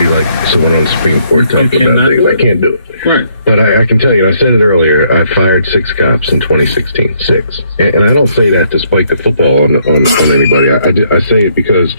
be like someone on the Supreme Court talking about things. I can't do it. Right. But I can tell you, I said it earlier, I fired 6 cops in 2016. 6. And I don't say that to spike the football on anybody. I say it because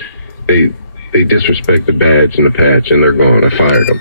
they disrespect the badge and the patch, and they're gone. I fired them.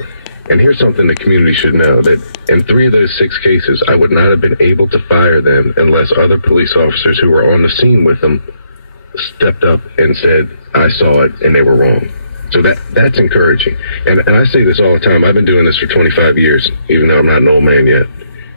And here's something the community should know, that in 3 of those 6 cases, I would not have been able to fire them unless other police officers who were on the scene with them stepped up and said, I saw it and they were wrong. So that's encouraging. And I say this all the time. I've been doing this for 25 years, even though I'm not an old man yet.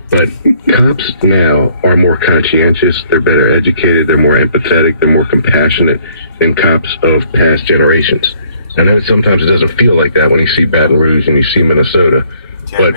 But cops now are more conscientious, they're better educated, they're more empathetic, they're more compassionate than cops of past generations. I know sometimes it doesn't feel like that when you see Baton Rouge and you see Minnesota, but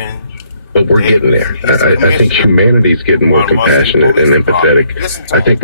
we're getting there. I think humanity's getting more compassionate and empathetic. I think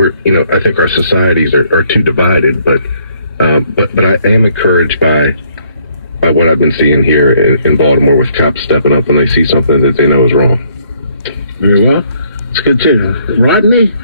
our societies are too divided, but I am encouraged by what I've been seeing here in Baltimore with cops stepping up when they see something that they know is wrong. Very well. Let's continue. Rodney?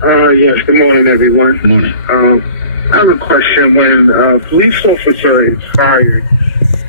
Yes, good morning, everyone. Good morning. I have a question. When a police officer is fired,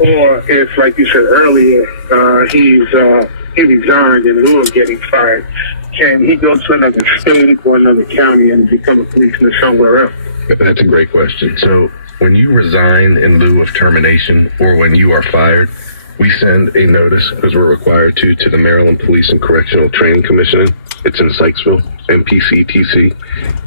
or if, like you said earlier, he resigned in lieu of getting fired, can he go to another state or another county and become a policeman somewhere else? That's a great question. So when you resign in lieu of termination or when you are fired, we send a notice, as we're required to the Maryland Police and Correctional Training Commission. It's in Sykesville, MPCTC,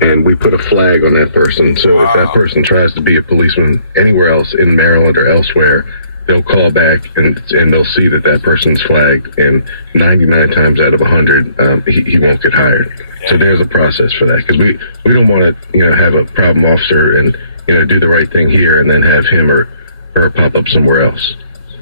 and we put a flag on that person. So if that person tries to be a policeman anywhere else in Maryland or elsewhere, they'll call back and they'll see that person's flagged, and 99 times out of 100, he won't get hired. So there's a process for that, because we don't want to have a problem officer and do the right thing here and then have him or her pop up somewhere else.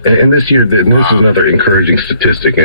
And this year, this is another encouraging statistic.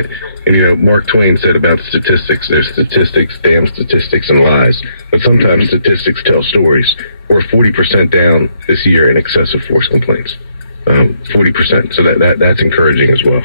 And Mark Twain said about statistics, there's statistics, damn statistics, and lies. But sometimes statistics tell stories. We're 40% down this year in excessive force complaints. 40%. So that's encouraging as well.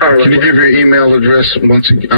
Can you give your email address once again?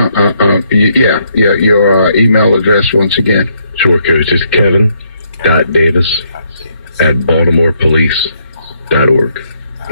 Your email address once again. Sure, Coach. It's kevin.davis@baltimorepolice.org.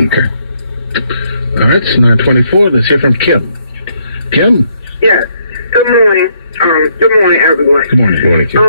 Okay. All right, it's 9:24. Let's hear from Kim. Kim? Yes. Good morning. Good morning, everyone. Good morning. Good morning, Kim.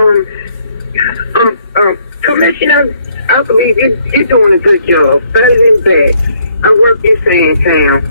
Commissioner, I believe you're doing a good job. Better than bad. I work in Sandtown,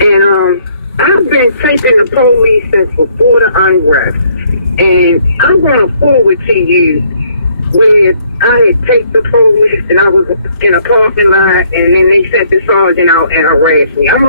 and I've been taking the police since before the unrest, and I'm going to forward to you where I had taken the police and I was in a parking lot, and then they sent the sergeant out and harassed me. I'm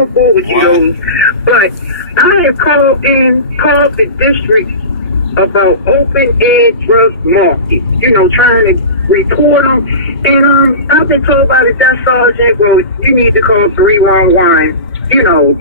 a forward you those, but I have called the district about open air drug markets, trying to report them, and I've been told by the desk sergeant, well, you need to call 311. You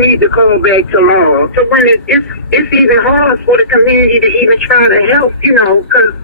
need to call back tomorrow. So when it's even hard for the community to even try to help, because,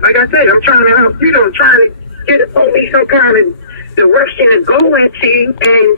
like I said, I'm trying to help, trying to get the police some kind of direction to go into, and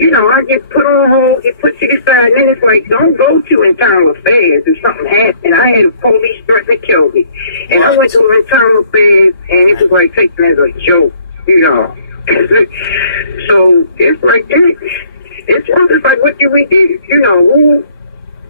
I get put on hold, get put to the side, and then it's like, don't go to internal affairs if something happened. I had a police threaten to kill me, and I went to internal affairs, and it was like taken as a joke. So it's like it's like, what do we do?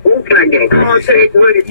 Who can I get in contact with?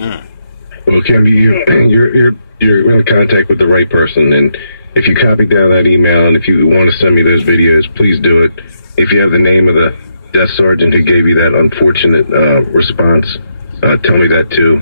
Well, Kim, you're in contact with the right person, and if you copy down that email and if you want to send me those videos, please do it. If you have the name of the desk sergeant who gave you that unfortunate response, tell me that too.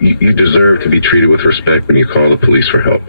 You deserve to be treated with respect when you call the police for help.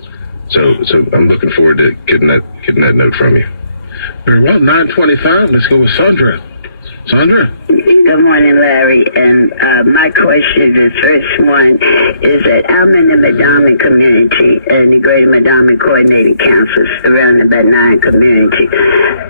So I'm looking forward to getting that note from you. Very well. 9:25. Let's go with Sandra. Sandra? Good morning, Larry. And my question, the first one, is that I'm in the Madonna community and the Greater Madonna Coordinating Council surrounded by 9 community.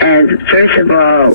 And first of all,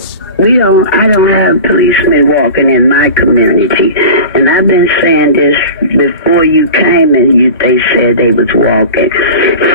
I don't have policemen walking in my community. And I've been saying this before you came and they said they was walking.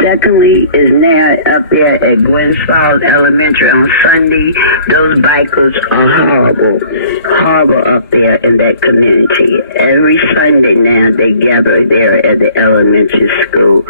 Secondly, is now up there at Gwen Falls Elementary on Sunday, those bikers are horrible. horrible up there in that community. Every Sunday now they gather there at the elementary school.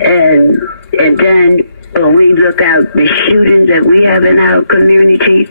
And then when we look out the shootings that we have in our communities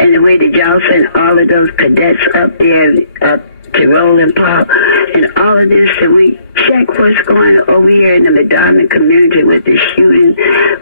and the way that y'all send all of those cadets up there, up to Roland Park, and all of this, so we check what's going on over here in the Madonna community with the shooting.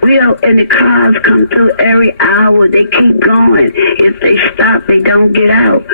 We don't, and the cars come through every hour. They keep going. If they stop, they don't get out.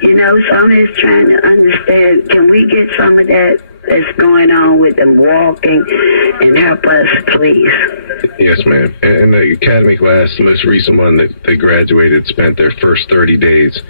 You know, so I'm just trying to understand, can we get some of that that's going on with them walking and help us, please? Yes, ma'am. And the academy class, the most recent one that graduated, spent their first 30 days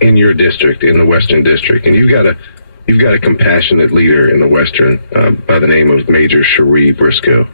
in your district, in the Western District, and you've got a compassionate leader in the Western by the name of Major Cherie Briscoe.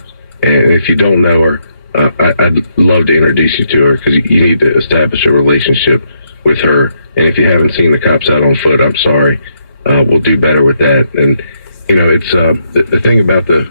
And if you don't know her, I'd love to introduce you to her, because you need to establish a relationship with her. And if you haven't seen The Cops Out on Foot, I'm sorry. We'll do better with that. And you know, it's the thing about the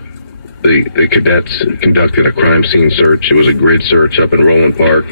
cadets conducted a crime scene search. It was a grid search up in Roland Park.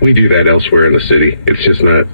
We do that elsewhere in the city. It's just not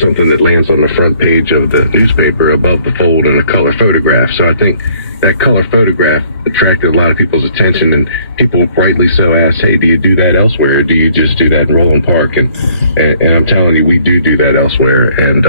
something that lands on the front page of the newspaper above the fold in a color photograph. So I think that color photograph attracted a lot of people's attention, and people rightly so asked, hey, do you do that elsewhere, or do you just do that in Roland Park? And I'm telling you, we do that elsewhere. And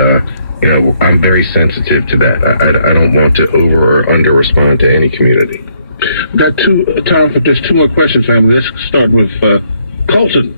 you know, I'm very sensitive to that. I don't want to over or under respond to any community. Got time for just two more questions, family. Let's start with Colton.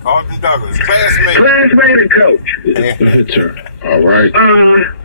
Colton Douglas, classmate. Classmate and coach. Go ahead, sir. All right.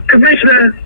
Commissioner,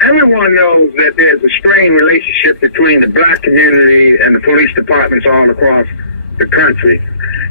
everyone knows that there's a strained relationship between the black community and the police departments all across the country,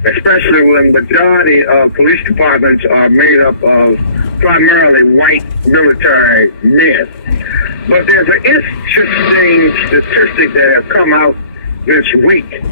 especially when the majority of police departments are made up of primarily white military men. But there's an interesting statistic that has come out this week,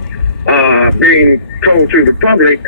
being told to the public,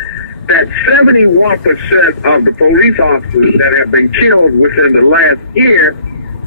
that 71% of the police officers that have been killed within the last year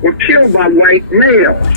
were killed by white males.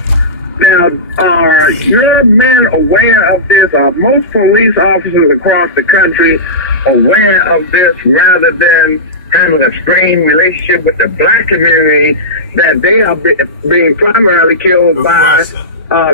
Now, are your men aware of this? Are most police officers across the country aware of this, rather than having a strained relationship with the black community, that they are being primarily killed by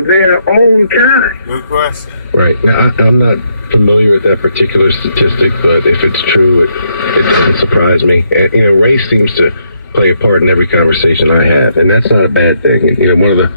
their own kind? Good question. Right. Now, I'm not familiar with that particular statistic, but if it's true, it doesn't surprise me. And, you know, race seems to play a part in every conversation I have, and that's not a bad thing. You know, one of the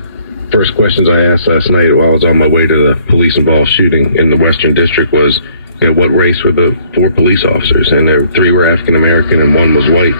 first questions I asked last night while I was on my way to the police-involved shooting in the Western District was, you know, what race were the 4 police officers? And 3 were African-American and 1 was white.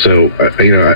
So, you know,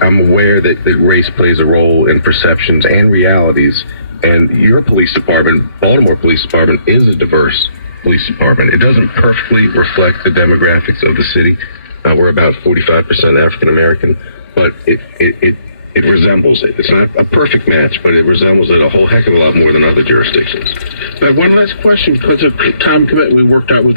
I'm aware that race plays a role in perceptions and realities. And your police department, Baltimore Police Department, is a diverse police department. It doesn't perfectly reflect the demographics of the city. We're about 45% African-American, but it resembles it. It's not a perfect match, but it resembles it a whole heck of a lot more than other jurisdictions. Now, one last question, because of time commitment we worked out with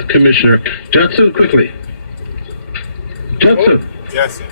the commissioner. Judson, quickly. Judson. Yes, sir.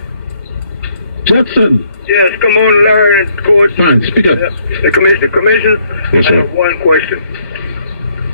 Judson. Yes, come on, Larry and Coach. Fine, speak up. The commissioner, Yes, I sir. have one question.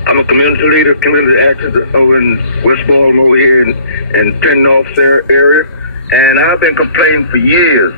I'm a community leader, community activist over in West Baltimore over here in Penn North area, and I've been complaining for years.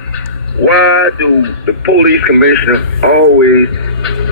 Why do the police commissioner always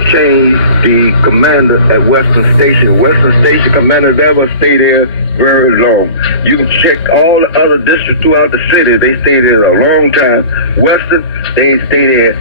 change the commander at Western Station? Western Station commander never stay there very long. You can check all the other districts throughout the city. They stay there a long time. Western, they stay there,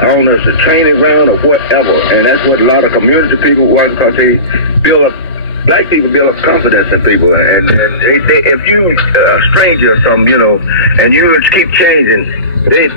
I don't know if it's a training ground or whatever. And that's what a lot of community people want, because they build up, black people build up confidence in people. And if you're a stranger or something, you know, and you keep changing,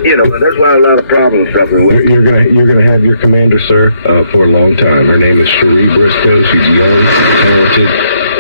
you know, that's why a lot of problems happen. You're gonna have your commander, sir, for a long time. Her name is Cherie Briscoe. She's young, talented.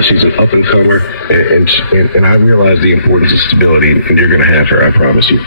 She's an up and comer, and I realize the importance of stability, and you're gonna have her. I promise you.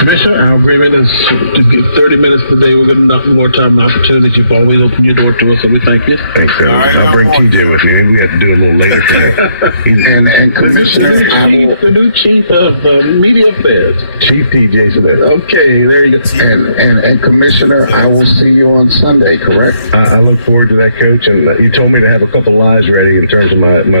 Commissioner, our agreement is to give 30 minutes today. We're going to knock more time and opportunity. You've always opened your door to us, so we thank you. Thanks, Al. right, I'll bring TJ with me. Maybe we have to do it a little later today. And Commissioner, I will, The new chief of media affairs. Chief TJ Smith. Okay, there you go. and Commissioner, I will see you on Sunday, correct? I look forward to that, Coach. And you told me to have a couple lies ready in terms of my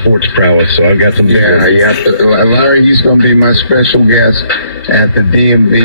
sports prowess, so I've got some. Yeah, you have to, Larry, he's going to be my special guest at the DMV's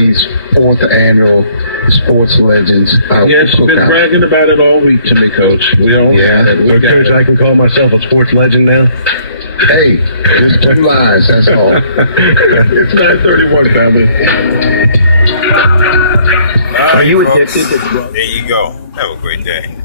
4th annual Sports Legends Yes, you've been Cookout. bragging about it all week to me, Coach. We all Yeah. So, Coach, I can call myself a sports legend now. Hey, just 2 lies, that's all. It's 9:31, family. Are you addicted to drugs? There you go. Have a great day.